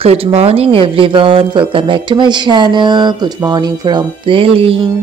Good morning everyone, welcome back to my channel. Good morning from Peling.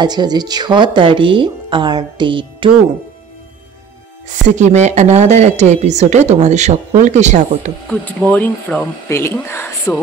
আজকে হচ্ছে 6 তারিখ আর day 2 সিকিমে another একটা এপিসোডে তোমাদের সকলকে স্বাগত। Good morning from Pelling. So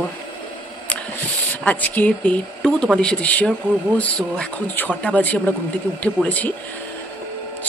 আজকে ডে 2 তোমাদের সাথে শেয়ার করব। সো এখন 6টা বাজে, আমরা ঘুম থেকে উঠে পড়েছি।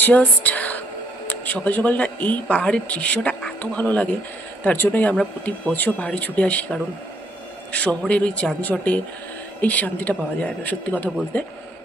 জাস্ট সকাল সকাল না এই পাহাড়ের দৃশ্যটা এত ভালো লাগে, তার জন্যই আমরা প্রতি বছর পাহাড়ে ছুটে আসি, কারণ শহরের ওই যানজটে এই শান্তিটা পাওয়া যায় না। সত্যি কথা বলতে,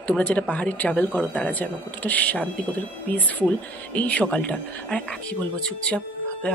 তোমরা যারা পাহাড়ে ট্রাভেল করো তারা জানো কতটা শান্তি, কতটা পিসফুল এই সকালটা। আর একই বলবো, চুপচাপ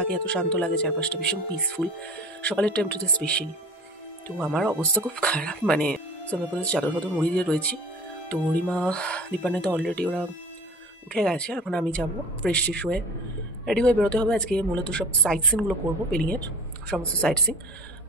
আগে এত শান্ত লাগে, চারপাশটা ভীষণ পিসফুল। সকালের টাইমটা তো স্পেশালি। তো আমার অবস্থা খুব খারাপ, মানে আমি কোথাও চাদর ফাদর মুড়ি দিয়ে রয়েছি। তো রিমা দীপানে তো অলরেডি ওরা উঠে গেছে। এখন আমি যাবো ফ্রেশ হয়ে রেডি হয়ে বেরোতে হবে। আজকে মূলত সব সাইট সিনগুলো করবো, পেলিংয়ের সমস্ত সাইট সিন।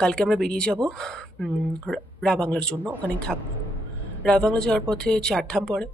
কালকে আমরা বেরিয়ে যাব রা বাংলার জন্য, ওখানেই থাকবো। রা বাংলা যাওয়ার পথে 4 ধাম পড়ে,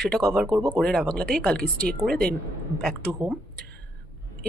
সেটা কভার করবো, করে রা বাংলাতেই কালকে স্টে করে দেন ব্যাক টু হোম।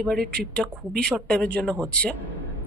এবারে ট্রিপটা খুবই শর্ট টাইমের জন্য হচ্ছে,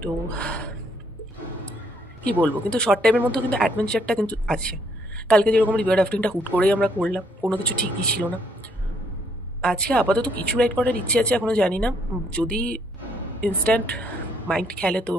তো কি বলবো, কিন্তু শর্ট টাইমের মধ্যেও কিন্তু অ্যাডভেঞ্চারটা কিন্তু আছে। কালকে যেরকম রিভার রাফটিংটা হুট করেই আমরা করলাম, কোনো কিছু ঠিকই ছিল না। আজকে আপাতত কিছু রাইড করার ইচ্ছে আছে, এখনও জানি না। যদি ইনস্ট্যান্ট মাইন্ড খেলে তো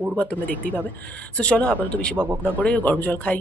করবো, তোমরা দেখতেই পাবে। সো চলো, আপাতত বেশি বকবক না করে গরম জল খাই,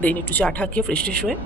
দেন একটু চা ঠা খেয়ে ফ্রেশ হয়ে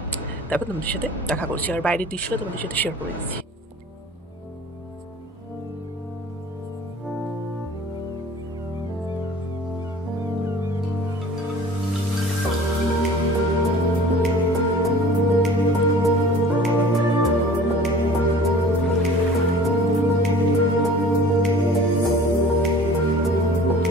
তারপর তোমাদের সাথে দেখা করছি, আর বাইরের দৃশ্যটা তোমাদের সাথে শেয়ার করে দিচ্ছি।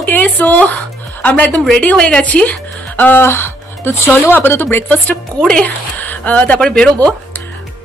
ওকে, সো আমরা একদম রেডি হয়ে গেছি। তো চলো আপাতত ব্রেকফাস্টটা করে তারপরে বেরোবো।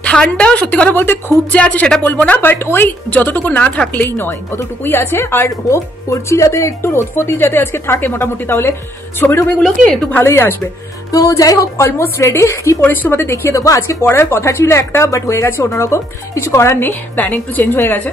ঠান্ডা সত্যি কথা বলতে খুব যে আছে সেটা বলবো না, বাট ওই যতটুকু না থাকলেই নয় অতটুকুই আছে। আর হোপ করছি যাতে একটু রোদফতি যাতে আজকে থাকে মোটামুটি, তাহলে ছবি টবিগুলো কি একটু ভালোই আসবে। তো যাই হোক, অলমোস্ট রেডি। কি পরেছি তোমাদের দেখিয়ে দেবো। আজকে পড়ার কথা ছিল একটা, বাট হয়ে গেছে অন্যরকম, কিছু করার নেই, প্ল্যানিং একটু চেঞ্জ হয়ে গেছে।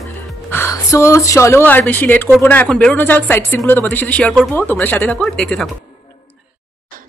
সো চলো আর বেশি লেট করবো না, এখন বেরোনো যাক। সাইট সিনগুলো তোমাদের সাথে শেয়ার করবো, তোমরা সাথে থাকো, দেখতে থাকো।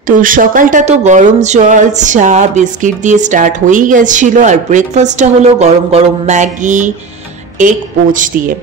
তো সকালটা তো গরম জল চা বিস্কিট দিয়ে স্টার্ট হয়েই গেছিল, আর ব্রেকফাস্টটা হলো গরম গরম ম্যাগি এগ পোচ দিয়ে।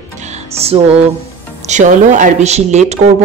সো চলো আর বেশি লেট করব।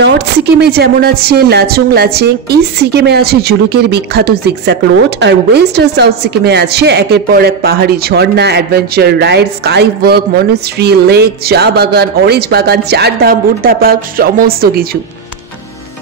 নর্থ সিকিমে যেমন আছে লাচুং লাচেং, ইস্ট সিকিমে আছে জুলুকের বিখ্যাত জিগজ্যাগ রোড, আর ওয়েস্ট আর সাউথ সিকিমে আছে একের পর এক পাহাড়ি ঝর্ণা, adventure ride, sky walk, monastery, lake, চা বাগান, অরেঞ্জ বাগান, 4 ধাম, বুদ্ধা পার্ক, সমস্ত কিছু।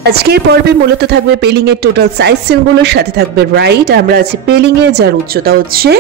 আজকের পর্বে মূলত থাকবে পেলিং এর টোটাল সাইট সিনগুলোর সাথে থাকবে রাইড। আমরা আছি পেলিং এ, যার উচ্চতা হচ্ছে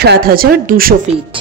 7200 ফিট।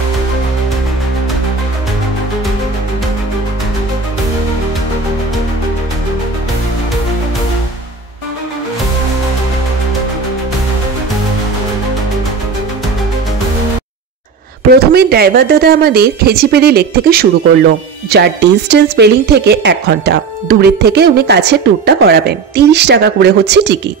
প্রথমে ড্রাইভার দাদা আমাদের খেচিপেড়ি লেক থেকে শুরু করলো, যার ডিস্টেন্স পেলিং থেকে 1 ঘন্টা। দূরের থেকে উনি কাছের ট্যুরটা করাবেন, 30 টাকা করে হচ্ছে টিকিট।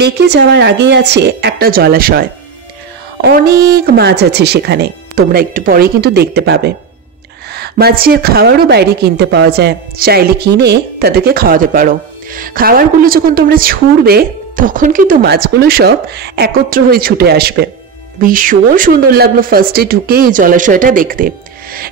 লেকে যাওয়ার আগে আছে একটা জলাশয়, অনেক মাছ আছে সেখানে, তোমরা একটু পরে কিন্তু দেখতে পাবে। মাছের খাবারও বাইরে কিনতে পাওয়া যায়, চাইলে কিনে তাদেরকে খাওয়াতে পারো। খাবারগুলো যখন তোমরা ছুঁড়বে তখন কিন্তু মাছগুলো সব একত্র হয়ে ছুটে আসবে। ভীষণ সুন্দর লাগলো ফার্স্টে ঢুকে এই জলাশয়টা দেখতে।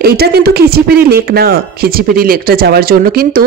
এইটা কিন্তু খিচিপেড়ি লেক না, খিচিপেড়ি লেকটা যাওয়ার জন্য কিন্তু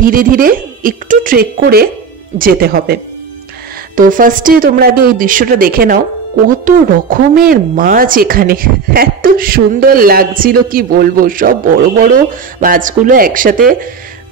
ধীরে ধীরে একটু ট্রেক করে যেতে হবে। তো ফার্স্টে তোমরা আগে এই দৃশ্যটা দেখে নাও, কত রকমের মাছ এখানে, এত সুন্দর লাগছিল কি বলবো। সব বড় বড় মাছগুলো একসাথে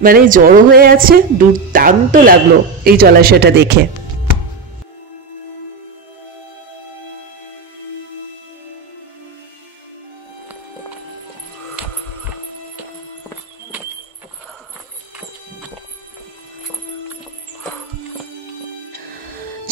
মানে জড়ো হয়ে আছে, দুর্দান্ত লাগলো এই জলাশয়টা দেখে।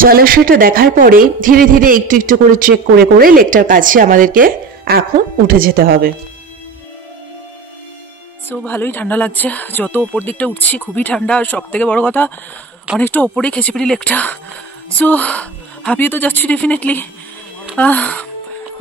জলাশয়টা দেখার পরে ধীরে ধীরে একটু একটু করে চেক করে করে লেকটার কাছে আমাদেরকে এখন উঠে যেতে হবে। সো ভালোই ঠান্ডা লাগছে, যত ওপর দিকটা উঠছি খুবই ঠান্ডা। আর সব থেকে বড় কথা অনেকটা ওপরেই খেঁচে লেকটা। সো হাঁপিয়ে তো যাচ্ছি ডেফিনেটলি।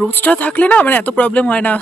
রোদটা থাকলে না মানে এত প্রবলেম হয় না,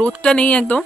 রোদটা নেই একদম,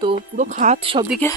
তো পুরো খাত সব দিকে,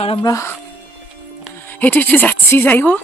আর আমরা হেঁটে হেঁটে যাচ্ছি। যাই হোক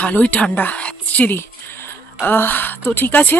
ভালোই ঠান্ডা অ্যাকচুয়ালি। তো ঠিক আছে,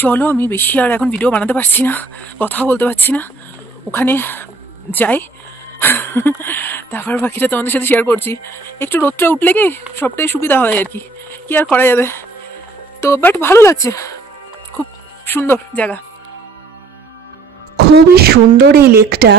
চলো, আমি বেশি আর এখন ভিডিও বানাতে পারছি না, কথা বলতে পারছি না, ওখানে যাই তারপর বাকিটা তোমাদের সাথে শেয়ার করছি। একটু রোদটা উঠলে কি সবটাই সুবিধা হয় আর কি, কি আর করা যাবে। তো বাট ভালো লাগছে, খুব সুন্দর জায়গা, খুবই সুন্দর এই লেকটা।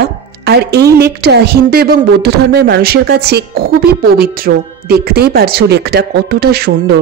আর এই লেকটা হিন্দু এবং বৌদ্ধ ধর্মের মানুষের কাছে খুবই পবিত্র। দেখতেই পারছো লেকটা কতটা সুন্দর।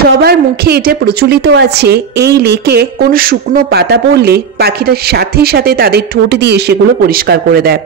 সবার মুখে এটা প্রচলিত আছে, এই লেকে কোনো শুকনো পাতা পড়লে পাখিরা সাথে সাথে তাদের ঠোঁট দিয়ে সেগুলো পরিষ্কার করে দেয়।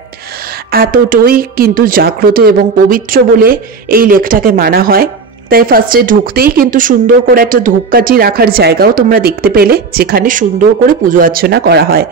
এতটাই কিন্তু জাগ্রত এবং পবিত্র বলে এই লেকটাকে মানা হয়। তাই ফার্স্টে ঢুকতেই কিন্তু সুন্দর করে একটা ধূপকাঠি রাখার জায়গাও তোমরা দেখতে পেলে, যেখানে সুন্দর করে পুজো অর্চনা করা হয়।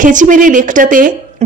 খেচিমেলি লেকটাতে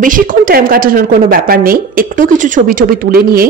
বেশিক্ষণ টাইম কাটানোর কোনো ব্যাপার নেই, একটু কিছু ছবি তুলে নিয়ে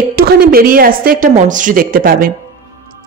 একটুখানি বেরিয়ে আসতে একটা মনস্ট্রি দেখতে পাবে।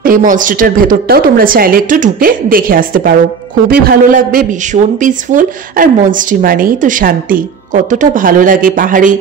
এই মনস্ট্রিটার ভেতরটাও তোমরা চাইলে একটু ঢুকে দেখে আসতে পারো, খুবই ভালো লাগবে, ভীষণ পিসফুল। আর মনস্ট্রি মানেই তো শান্তি, কতটা ভালো লাগে। পাহাড়ে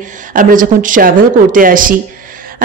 আমরা যখন ট্রাভেল করতে আসি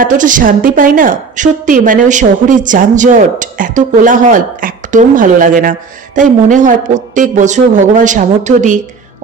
এতটা শান্তি পাই না সত্যি, মানে ওই শহরের যানজট, এত কোলাহল একদম ভালো লাগে না। তাই মনে হয় প্রত্যেক বছর ভগবান সামর্থ্য দিক,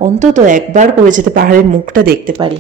অন্তত একবার করে যেতে পাহাড়ের মুখটা দেখতে পারি।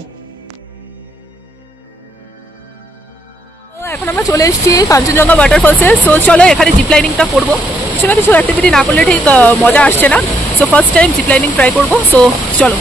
এখন আমরা চলে এসেছি কাঞ্চনজঙ্ঘা ওয়াটারফলসে। সো চলো এখানে জিপ লাইনিংটা করবো, কিছু না কিছু অ্যাক্টিভিটি না করলে ঠিক মজা আসছে না। So first time zip lining try করবো। সো চলো,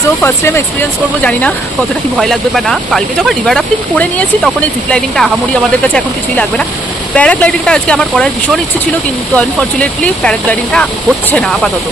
সো ফার্স্ট টাইম এক্সপিরিয়েন্স করবো, জানি না কতটা কি ভয় লাগবে বা না। কালকে যখন রিভার রাফটিং করে নিয়েছি তখন এই জিপ লাইনিংটা আহামরি আমাদের কাছে এখন কিছুই লাগবে না। প্যারাগ্লাইডিংটা আজকে আমার করার ভীষণ ইচ্ছে ছিল, কিন্তু আনফর্চুনেটলি প্যারাগ্লাইডিংটা হচ্ছে না আপাতত।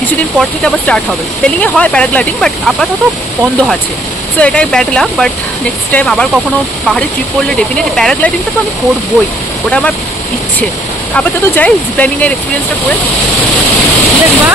কিছুদিন পর থেকে আবার স্টার্ট হবে। পেলিংয়ে হয় প্যারাগ্লাইডিং, বাট আপাতত বন্ধ আছে। সো এটাই bad luck, but next time আবার কখনো পাহাড়ে ট্রিপ করলে ডেফিনেটলি প্যারাগ্লাইডিংটা তো আমি করবোই, ওটা আমার ইচ্ছে। আপাতত যাই জিপ লাইনিংয়ের এক্সপিরিয়েন্সটা করে। মা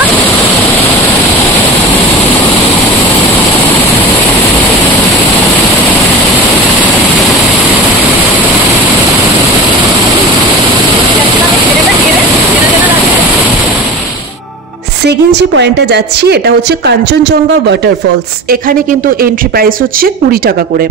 সেকেন্ড যে পয়েন্টটা যাচ্ছি এটা হচ্ছে কাঞ্চনজঙ্ঘা ওয়াটারফলস। এখানে কিন্তু এন্ট্রি প্রাইস হচ্ছে 20 টাকা করে।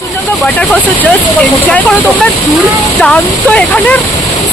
কাঞ্চনজঙ্ঘা ওয়াটারফলসে জাস্ট এনজয় করো তোমরা, দুর্দান্ত এখানের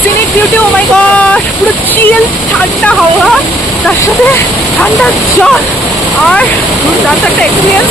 সিনিক বিউটি। ও মাই গড, পুরো চিল ঠান্ডা হাওয়া, তার সাথে ঠান্ডা জল, আর দুর্দান্ত একটা এক্সপিরিয়েন্স।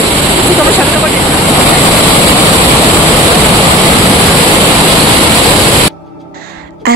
তোমার সাথে তোমার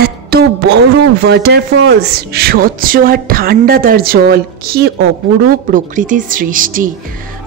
এত বড় ওয়াটারফলস, স্বচ্ছ আর ঠান্ডা তার জল, কি অপরূপ প্রকৃতির সৃষ্টি,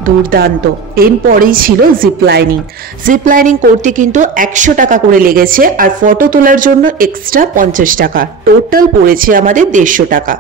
দুর্দান্ত। এরপরেই ছিল জিপ লাইনিং। জিপ লাইনিং করতে কিন্তু 100 টাকা করে লেগেছে, আর ফটো তোলার জন্য এক্সট্রা 50 টাকা, টোটাল পড়েছে আমাদের 150 টাকা।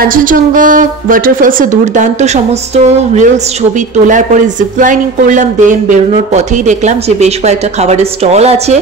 কাঞ্চনজঙ্ঘা ওয়াটারফলসে দুর্দান্ত সমস্ত রিলস ছবি তোলার পরে জিপলাইনিং করলাম, দেন বেরোনোর পথেই দেখলাম যে বেশ কয়েকটা খাবারের স্টল আছে,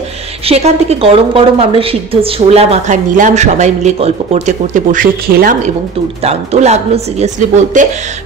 সেখান থেকে গরম গরম আমরা সিদ্ধ ছোলা মাখা নিলাম, সবাই মিলে গল্প করতে করতে বসে খেলাম এবং দুর্দান্ত লাগলো সিরিয়াসলি বলতে।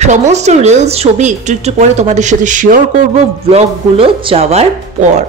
সমস্ত রিলস ছবি একটু একটু করে তোমাদের সাথে শেয়ার করব ব্লগগুলো যাওয়ার পর।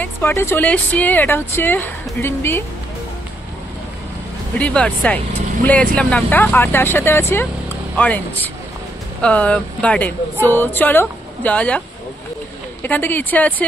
নেক্সট স্পটে চলে এসেছি, এটা হচ্ছে রিম্বি রিভার সাইড, ভুলে গেছিলাম নামটা, আর তার সাথে আছে অরেঞ্জ গার্ডেন। সো চলো যাওয়া যাক। এখান থেকে ইচ্ছে আছে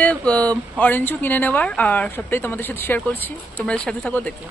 অরেঞ্জও কিনে নেওয়ার, আর সবটাই তোমাদের সাথে শেয়ার করছি, তোমরা সাথে থাকো দেখো।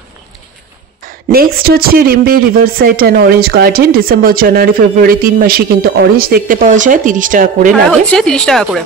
নেক্সট হচ্ছে Rimbi river side and orange garden. ডিসেম্বর জানুয়ারি ফেব্রুয়ারি 3 মাসে কিন্তু অরেঞ্জ দেখতে পাওয়া যায়, 30 টাকা করে লাগে, 30 টাকা করে।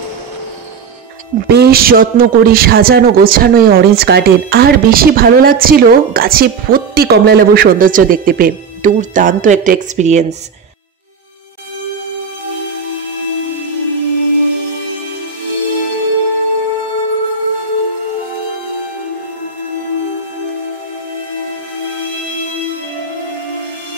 বেশ যত্ন করি সাজানো গোছানো এই অরেঞ্জ গার্ডেন, আর বেশি ভালো লাগছিল গাছে ভর্তি কমলালেবুর সৌন্দর্য দেখতে পেয়ে। দুর্দান্ত একটা এক্সপিরিয়েন্স।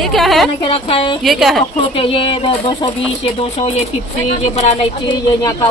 ये क्या है? रखा है ये क्या है? ये 220, ये 200, ये 50, ये बड़ा इलायची, ये यहाँ का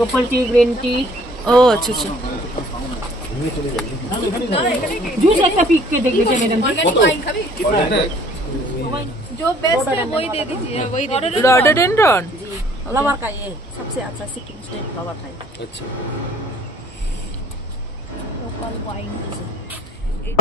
लोकल टी, ग्रीन टी। ओह अच्छा अच्छा। जूस एक पी के देख लीजिए मैडम। जो बेस्ट है वही दे दीजिए, वही दे दीजिए। रोडोडेंड्रॉन फ्लावर का ये सबसे अच्छा सिक्किम स्टेट फ्लावर का। अच्छा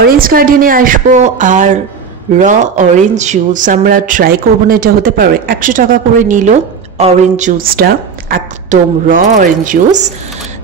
অরেঞ্জ গার্ডেনে আসবো আর র অরেঞ্জ জুস আমরা ট্রাই করবো না, এটা হতে পারে। 100 টাকা করে নিল অরেঞ্জ জুসটা, একদম র অরেঞ্জ জুস।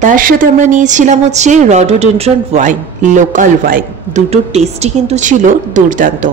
তার সাথে আমরা নিয়েছিলাম হচ্ছে রডোডেন্ড্রন ওয়াইন, লোকাল ওয়াইন। দুটো টেস্টই কিন্তু ছিল দুর্দান্ত।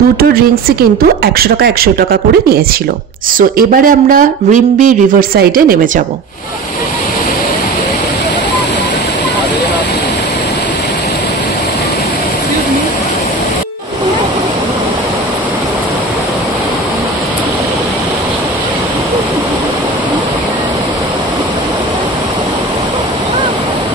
দুটো ড্রিঙ্কসই কিন্তু 100 টাকা করে নিয়েছিল। সো এবারে আমরা রিম্বি রিভার সাইডে নেমে যাব।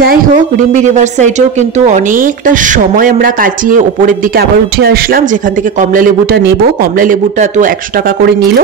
যাই হোক, রিম্বি রিভার সাইডেও কিন্তু অনেকটা সময় আমরা কাটিয়ে ওপরের দিকে আবার উঠে আসলাম, যেখান থেকে কমলা লেবুটা নেব। কমলা লেবুটা তো 100 টাকা করে নিল,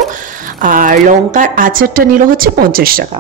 আর লঙ্কার আচারটা নিল হচ্ছে 50 টাকা।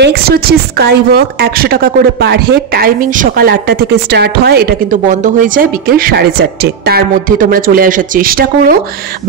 নেক্সট হচ্ছে স্কাই ওয়াক, 100 টাকা করে পার হেড। টাইমিং সকাল 8টা থেকে স্টার্ট হয়, এটা কিন্তু বন্ধ হয়ে যায় বিকেল 4:30। তার মধ্যে তোমরা চলে আসার চেষ্টা করো।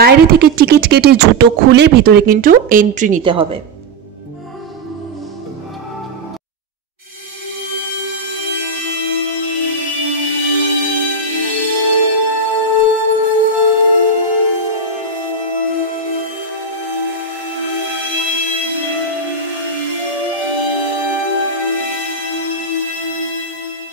বাইরে থেকে টিকিট কেটে জুতো খুলে ভিতরে কিন্তু এন্ট্রি নিতে হবে।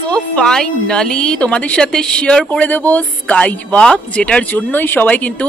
সো ফাইনালি তোমাদের সাথে শেয়ার করে দেবো স্কাই ওয়াক, যেটার জন্যই সবাই কিন্তু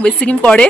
ওয়েস্ট সিকিম করে।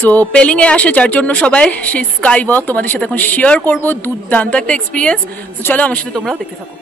সো পেলিং এ আসে, যার জন্য সবাই সেই স্কাই ওয়াক তোমাদের সাথে এখন শেয়ার করবো। দুর্দান্ত একটা এক্সপিরিয়েন্স। তো চলো আমার সাথে তোমরাও দেখতে থাকো।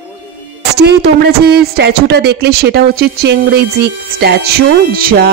তোমরা যে স্ট্যাচুটা দেখলে সেটা হচ্ছে চেংরেজিক স্ট্যাচু, যা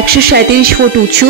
137 ফুট উঁচু,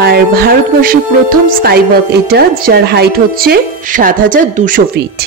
আর ভারতবর্ষের প্রথম স্কাই ওয়াক এটা, যার হাইট হচ্ছে 7200 ফিট।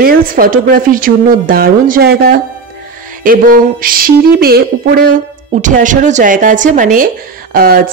রিলস ফটোগ্রাফির জন্য দারুণ জায়গা, এবং সিঁড়ি বেয়ে উপরে উঠে আসারও জায়গা আছে, মানে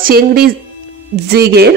চেংড়ি জিগের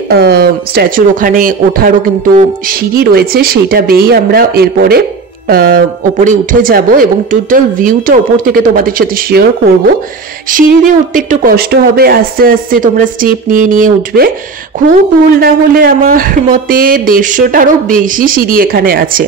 স্ট্যাচুর ওখানে ওঠারও কিন্তু সিঁড়ি রয়েছে, সেইটা বেয়েই আমরা এরপরে ওপরে উঠে যাব এবং টোটাল ভিউটা ওপর থেকে তোমাদের সাথে শেয়ার করব। সিঁড়ি দিয়ে উঠতে একটু কষ্ট হবে, আস্তে আস্তে তোমরা স্টেপ নিয়ে নিয়ে উঠবে। খুব ভুল না হলে আমার মতে 150টারও বেশি সিঁড়ি এখানে আছে।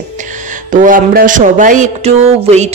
তো আমরা সবাই একটু ওয়েট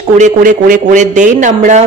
করে দেন আমরা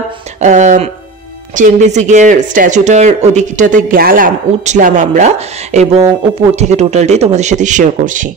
চেঙ্গিজিকের স্ট্যাচুটার ওদিকটাতে গেলাম, উঠলাম আমরা এবং উপর থেকে টোটালটাই তোমাদের সাথে শেয়ার করছি।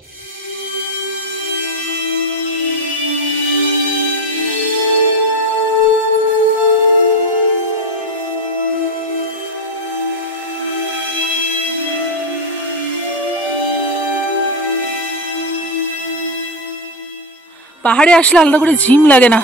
পাহাড়ে আসলে আলাদা করে জিম লাগে না,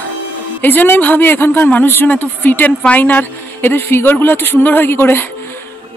এই জন্যই ভাবি এখানকার মানুষজন এত ফিট অ্যান্ড ফাইন, আর এদের ফিগারগুলো এত সুন্দর হয় কি করে।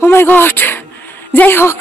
ও মাই গড। যাই হোক,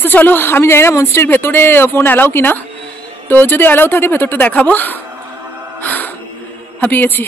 তো চলো, আমি জানি না মনস্টারের ভেতরে ফোন অ্যালাউ কিনা, তো যদি অ্যালাউ থাকে ভেতরটা দেখাবো। হাঁপিয়ে গেছি।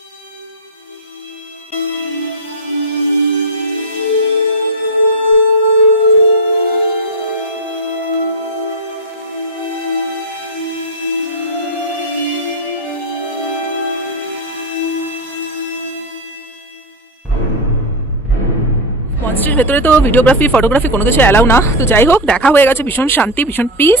মনস্টারের ভেতরে তো ভিডিওগ্রাফি ফটোগ্রাফি কোনো কিছু অ্যালাউ না, তো যাই হোক, দেখা হয়ে গেছে, ভীষণ শান্তি, ভীষণ পিস।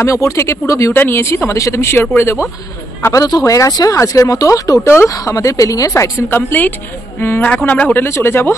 আমি ওপর থেকে পুরো ভিউটা নিয়েছি, তোমাদের সাথে আমি শেয়ার করে দেবো। আপাতত হয়ে গেছে আজকের মতো টোটাল আমাদের পেলিংয়ের সাইট সিন কমপ্লিট। এখন আমরা হোটেলে চলে যাব,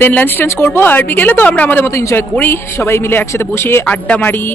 দেন লাঞ্চ টাঞ্চ করবো, আর বিকেলে তো আমরা আমাদের মতো এনজয় করি, সবাই মিলে একসাথে বসে আড্ডা মারি,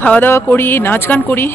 খাওয়া দাওয়া করি, নাচ গান করি।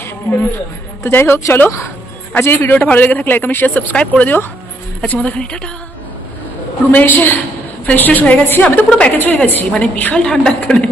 তো যাই হোক, চলো, আজ এই ভিডিওটা ভালো লেগে থাকলে লাইক কমেন্ট শেয়ার সাবস্ক্রাইব করে দিও। আজকে আমাদের এখানে টাটা। রুমে এসে ফ্রেশ ট্রেশ হয়ে গেছি, আমি তো পুরো প্যাকেজ হয়ে গেছি, মানে বিশাল ঠান্ডা এখানে।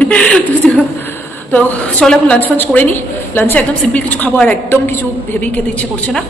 তো চলো এখন লাঞ্চ ফাঞ্চ করে নিই। লাঞ্চে একদম সিম্পল কিছু খাবো, আর একদম কিছু হেভি খেতে ইচ্ছে করছে না।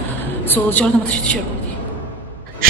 সো চলো তোমাদের সাথে শেয়ার করে দিই।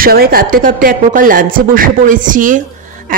সবাই কাঁপতে কাঁপতে এক প্রকার লাঞ্চে বসে পড়েছি।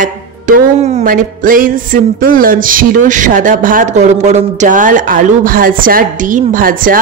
একদম মানে প্লেন সিম্পল লাঞ্চ ছিল, সাদা ভাত, গরম গরম ডাল, আলু ভাজা, ডিম ভাজা,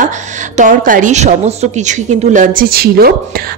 তরকারি, সমস্ত কিছুই কিন্তু লাঞ্চে ছিল।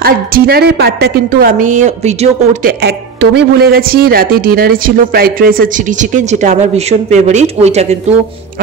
আর ডিনারের পার্টটা কিন্তু আমি ভিডিও করতে একদমই ভুলে গেছি। রাতে ডিনারে ছিল ফ্রাইড রাইস আর চিলি চিকেন, যেটা আমার ভীষণ ফেভারিট, ওইটা কিন্তু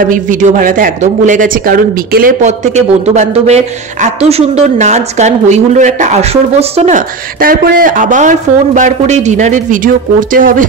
আমি ভিডিও বানাতে একদম ভুলে গেছি, কারণ বিকেলের পর থেকে বন্ধু বান্ধবের এত সুন্দর নাচ গান হই হুল্লোড় একটা আসর বসতো না, তারপরে আবার ফোন বার করে ডিনারের ভিডিও করতে হবে,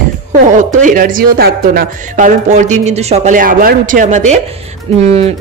অত এনার্জিও থাকতো না, কারণ পরদিন কিন্তু সকালে আবার উঠে আমাদের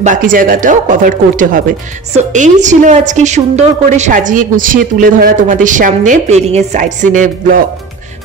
বাকি জায়গাটাও কভার করতে হবে। সো এই ছিল আজকে সুন্দর করে সাজিয়ে গুছিয়ে তুলে ধরা তোমাদের সামনে পেলিংয়ের সাইট সিনের ব্লগ।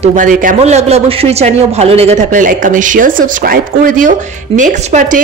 তোমাদের কেমন লাগলো অবশ্যই জানিও, ভালো লেগে থাকলে লাইক কমেন্ট শেয়ার সাবস্ক্রাইব করে দিও। নেক্সট পার্টে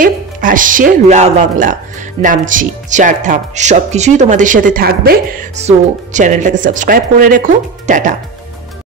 আসছে রা বাংলা, নামচি, চারধাম, সব কিছুই তোমাদের সাথে থাকবে। সো চ্যানেলটাকে সাবস্ক্রাইব করে রেখো। টাটা।